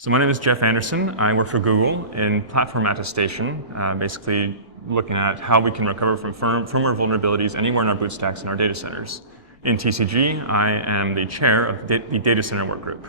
So my name is Jeff Andersen. I work for Google in platform attestation, basically looking at how we can recover from firmware vulnerabilities anywhere in our boot stacks and our data centers. In TCG, I am the chair of the data center work group.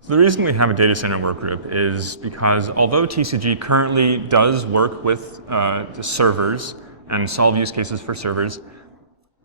So the reason we have a data center work group is because although TCG currently does work with the servers and solve use cases for servers,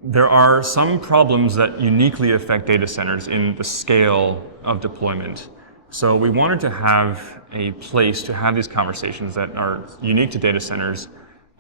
there are some problems that uniquely affect data centers in the scale of deployment. So we wanted to have a place to have these conversations that are unique to data centers,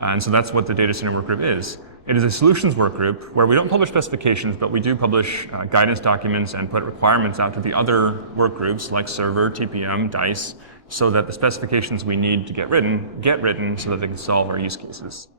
and so that's what the data center work group is. It is a solutions work group where we don't publish specifications, but we do publish guidance documents and put requirements out to the other work groups like server, TPM, DICE, so that the specifications we need to get written so that they can solve our use cases.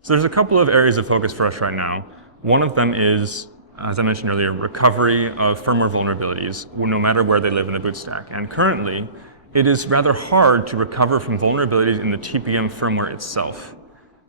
So there's a couple of areas of focus for us right now. One of them is, as I mentioned earlier, recovery of firmware vulnerabilities, no matter where they live in the boot stack. And currently, it is rather hard to recover from vulnerabilities in the TPM firmware itself.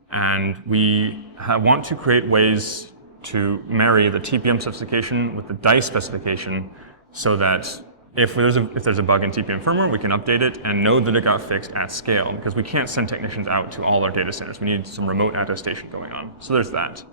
And we want to create ways to marry the TPM specification with the DICE specification so that if there's a bug in TPM firmware, we can update it and know that it got fixed at scale, because we can't send technicians out to all our data centers. We need some remote attestation going on. So there's that.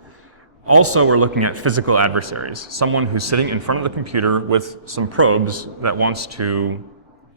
Also, we're looking at physical adversaries, someone who's sitting in front of the computer with some probes that wants to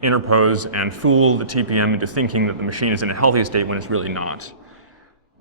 interpose and fool the TPM into thinking that the machine is in a healthy state when it's really not.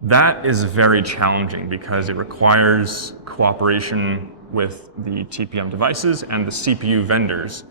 That is very challenging because it requires cooperation with the TPM devices and the CPU vendors.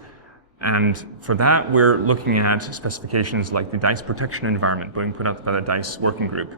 And for that, we're looking at specifications like the DICE protection environment being put out by the DICE working group.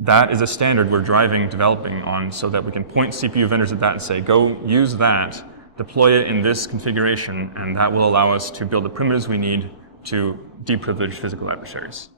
That is a standard we're developing on so that we can point CPU vendors at that and say, go use that, deploy it in this configuration, and that will allow us to build the primitives we need to deprivilege physical adversaries.